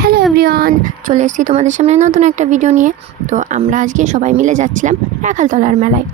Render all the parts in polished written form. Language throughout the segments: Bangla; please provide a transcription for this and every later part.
হ্যালো এভরিওয়ান, চলে এসেছি তোমাদের সামনে নতুন একটা ভিডিও নিয়ে। তো আমরা আজকে সবাই মিলে যাচ্ছিলাম রাখালতলার মেলায়।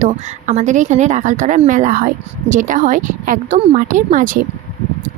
তো আমাদের এখানে রাখালতলার মেলা হয়, যেটা হয় একদম মাঠের মাঝে।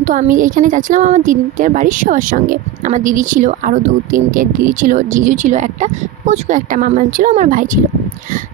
তো আমি এখানে যাচ্ছিলাম আমার দিদিদের বাড়ির সবার সঙ্গে। আমার দিদি ছিল, আরও 2-3টে দিদি ছিল, জিজু ছিল, একটা পুচকু, একটা মামা ছিল, আমার ভাই ছিল।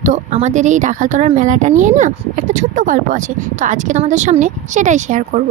তো আমাদের এই রাখালতলার মেলাটা নিয়ে না একটা ছোট্ট গল্প আছে। তো আজকে তোমাদের সামনে সেটাই শেয়ার করব।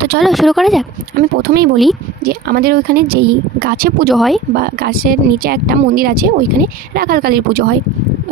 তো চলো শুরু করা যাক। আমি প্রথমেই বলি যে আমাদের ওইখানে যেই গাছে পুজো হয় বা গাছের নিচে একটা মন্দির আছে, ওইখানে রাখালকালীর পুজো হয়।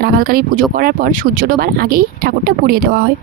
রাখালকালীর পুজো করার পর সূর্য ডোবার আগেই ঠাকুরটা পুড়িয়ে দেওয়া হয়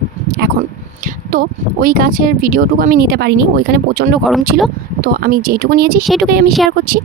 এখন। তো ওই গাছের ভিডিওটুকু আমি নিতে পারিনি, ওইখানে প্রচণ্ড গরম ছিল। তো আমি যেটুকু নিয়েছি সেটুকুই আমি শেয়ার করছি।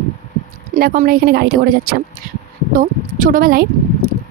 দেখো আমরা এখানে গাড়িতে করে যাচ্ছিলাম। তো ছোটোবেলায়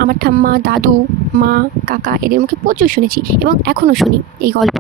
আমার ঠাম্মা, দাদু, মা, কাকা এদের মুখে প্রচুর শুনেছি এবং এখনও শুনি এই গল্প,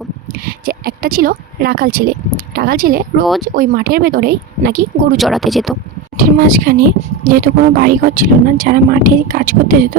যে একটা ছিল রাখাল ছেলে। রাখাল ছেলে রোজ ওই মাঠের ভেতরেই নাকি গরু চড়াতে যেত। মাঠের মাঝখানে যেহেতু কোনো বাড়িঘর ছিল না, যারা মাঠে কাজ করতে যেত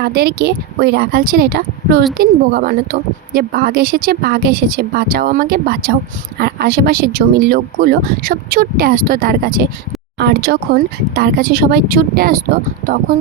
তাদেরকে ওই রাখাল ছেলেটা রোজ দিন বোকা বানাতো, যে বাঘ এসেছে, বাঘ এসেছে, বাঁচাও আমাকে বাঁচাও। আর আশেপাশের জমির লোকগুলো সব ছুটতে আসতো তার কাছে। আর যখন তার কাছে সবাই ছুটতে আসতো, তখন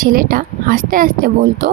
ছেলেটা হাসতে হাসতে বলতো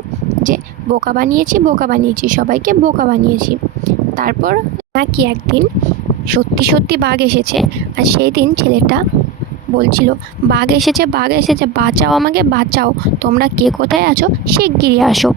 যে বোকা বানিয়েছি, বোকা বানিয়েছি, সবাইকে বোকা বানিয়েছি। তারপর নাকি একদিন সত্যি সত্যি বাঘ এসেছে, আর সেই দিন ছেলেটা বলছিল বাঘ এসেছে, বাঘ এসেছে, বাঁচাও আমাকে বাঁচাও, তোমরা কে কোথায় আছো শিগগিরই আসো।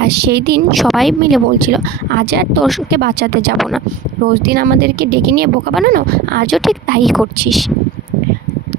আর সেই দিন সবাই মিলে বলছিল আজ আর তোরকে বাঁচাতে যাব না, রোজ দিন আমাদেরকে ডেকে নিয়ে বোকা বানানো, আজও ঠিক তাই করছিস।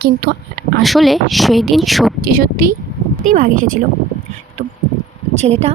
কিন্তু আসলে সেই দিন সত্যি সত্যিই বাঘ এসেছিল। তো ছেলেটা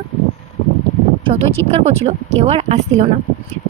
যতই চিৎকার করছিল কেউ আর আসছিল না,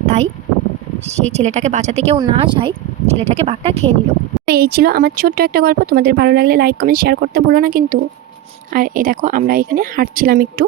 তাই সেই ছেলেটাকে বাঁচাতে কেউ না চায়, ছেলেটাকে বাঘটা খেয়ে নিল। তো এই ছিল আমার ছোট্ট একটা গল্প। তোমাদের ভালো লাগলে লাইক কমেন্ট শেয়ার করতে ভুলো না কিন্তু। আর এই দেখো আমরা এখানে হাঁটছিলাম একটু,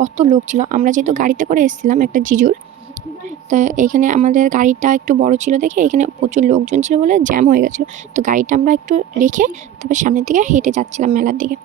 কত লোক ছিল। আমরা যেহেতু গাড়িতে করে এসেছিলাম একটা জিজুর, তো এইখানে আমাদের গাড়িটা একটু বড় ছিল দেখে এখানে প্রচুর লোকজন ছিল বলে জ্যাম হয়ে গেছিলো। তো গাড়িটা আমরা একটু রেখে তারপর সামনের দিকে হেঁটে যাচ্ছিলাম মেলার দিকে।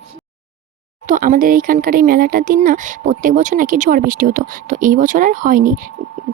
তো আমাদের এইখানকার এই মেলাটার দিন না প্রত্যেক বছর নাকি ঝড় বৃষ্টি হতো। তো এই বছর আর হয়নি,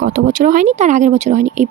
গত বছরও হয়নি, তার আগের বছরও হয়নি। এই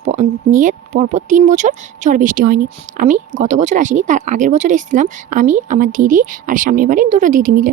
নিয়ে পরপর 3 বছর ঝড় বৃষ্টি হয়নি। আমি গত বছর আসিনি, তার আগের বছর এসেছিলাম আমি, আমার দিদি আর সামনের বাড়ির 2টো দিদি মিলে।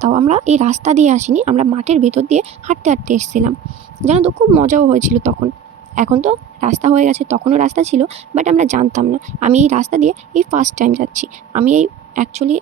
তাও আমরা এই রাস্তা দিয়ে আসিনি, আমরা মাঠের ভেতর দিয়ে হাঁটতে হাঁটতে এসেছিলাম। জানো তো খুব মজাও হয়েছিল তখন। এখন তো রাস্তা হয়ে গেছে, তখনও রাস্তা ছিল, বাট আমরা জানতাম না। আমি এই রাস্তা দিয়ে এই ফার্স্ট টাইম যাচ্ছি।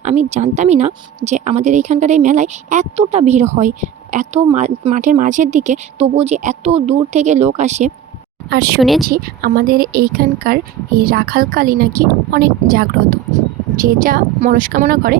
আমি জানতামই না যে আমাদের এইখানকার এই মেলায় এতটা ভিড় হয়, এত মাঠের মাঝের দিকে, তবুও যে এত দূর থেকে লোক আসে। আর শুনেছি আমাদের এইখানকার এই রাখালকালী নাকি অনেক জাগ্রত, যে যা মনস্কামনা করে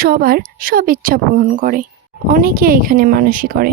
সবার সব ইচ্ছা পূরণ করে। অনেকে এইখানে মানসিক করে।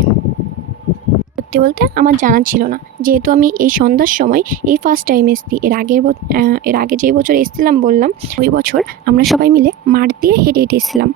সত্যি বলতে আমার জানা ছিল না, যেহেতু আমি এই সন্ধ্যার সময় এই ফার্স্ট টাইম এসেছি। এর আগে যেই বছর এসেছিলাম বললাম, ওই বছর আমরা সবাই মিলে মাঠ দিয়ে হেঁটে হেঁটে এসেছিলাম।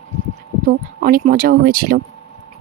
তো অনেক মজাও হয়েছিল।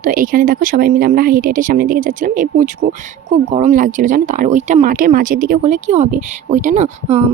তো এইখানে দেখো সবাই মিলে আমরা হেঁটে হেঁটে সামনের দিকে যাচ্ছিলাম। এই পুচকু খুব গরম লাগছিলো জানো তো। আর ওইটা মাঠের মাঝের দিকে হলে কি হবে, ওইটা না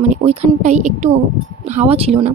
মানে ওইখানটায় একটু হাওয়া ছিল না,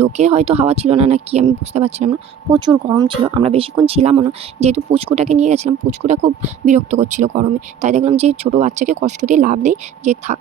লোকে হয়তো হাওয়া ছিল না, না কি আমি বুঝতে পারছিলাম না। প্রচুর গরম ছিল, আমরা বেশিক্ষণ ছিলামও না, যেহেতু পুচকুটাকে নিয়ে গেছিলাম। পুচকুটা খুব বিরক্ত করছিল গরমে, তাই দেখলাম যে ছোটো বাচ্চাকে কষ্ট দিয়ে লাভ নেই, যে থাক।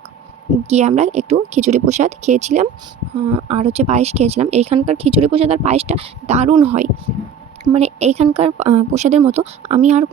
গিয়ে আমরা একটু খিচুড়ি প্রসাদ খেয়েছিলাম, আর হচ্ছে পায়েস খেয়েছিলাম। এইখানকার খিচুড়ি প্রসাদ আর পায়েসটা দারুণ হয়, মানে এইখানকার প্রসাদের মতো আমি আর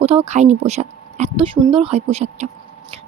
কোথাও খাইনি প্রসাদ, এত সুন্দর হয় প্রসাদটা।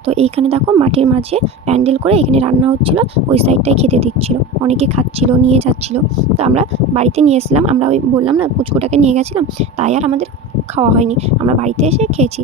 তো এইখানে দেখো মাঠের মাঝে প্যান্ডেল করে এখানে রান্না হচ্ছিলো, ওই সাইডটায় খেতে দিচ্ছিলো, অনেকে খাচ্ছিলো, নিয়ে যাচ্ছিলো। তো আমরা বাড়িতে নিয়ে এসেছিলাম, আমরা ওই বললাম না পুচকুটাকে নিয়ে গেছিলাম, তাই আর আমাদের খাওয়া হয়নি, আমরা বাড়িতে এসে খেয়েছি।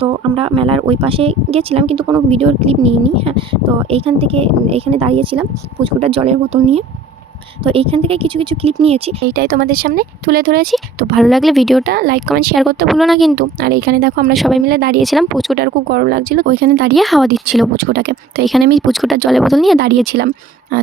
তো আমরা মেলার ওই পাশে গেছিলাম কিন্তু কোনো ভিডিওর ক্লিপ নিইনি। হ্যাঁ, তো এইখানে দাঁড়িয়েছিলাম পুচকুটার জলের বোতল নিয়ে। তো এইখান থেকে কিছু কিছু ক্লিপ নিয়েছি, এইটাই তোমাদের সামনে তুলে ধরেছি। তো ভালো লাগলে ভিডিওটা লাইক কমেন্ট শেয়ার করতে ভুলো না কিন্তু। আর এইখানে দেখো আমরা সবাই মিলে দাঁড়িয়েছিলাম, পুচকুটার খুব গরম লাগছিলো, ওইখানে দাঁড়িয়ে হাওয়া দিচ্ছিলো পুচকুটাকে। তো এখানে আমি পুচকুটার জলের বোতল নিয়ে দাঁড়িয়েছিলাম।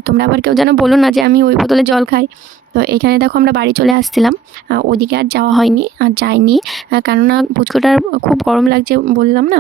তোমরা আবার কেউ যেন বলো না যে আমি ওই বোতলে জল খাই। তো এখানে দেখো আমরা বাড়ি চলে আসছিলাম, ওদিকে আর যাওয়া হয়নি, আর যাইনি, কেননা পুচকুটার খুব গরম লাগছে বললাম না।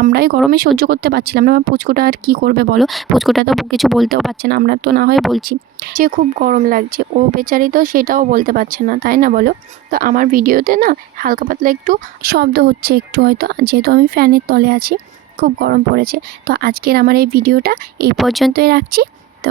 আমরাই গরমে সহ্য করতে পারছিলাম না, পুচকুটা আর কী করবে বলো, পুচকুটা তো কিছু বলতেও পারছে না, আমরা তো না হয় বলছি যে খুব গরম লাগছে, ও বেচারি তো সেটাও বলতে পারছে না, তাই না বলো। তো আমার ভিডিওতে না হালকা পাতলা একটু শব্দ হচ্ছে একটু হয়তো, যেহেতু আমি ফ্যানের তলে আছি, খুব গরম পড়েছে। তো আজকের আমার এই ভিডিওটা এই পর্যন্তই রাখছি। তো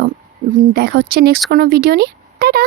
দেখা হচ্ছে নেক্সট কোনো ভিডিও নিয়ে। টাটা।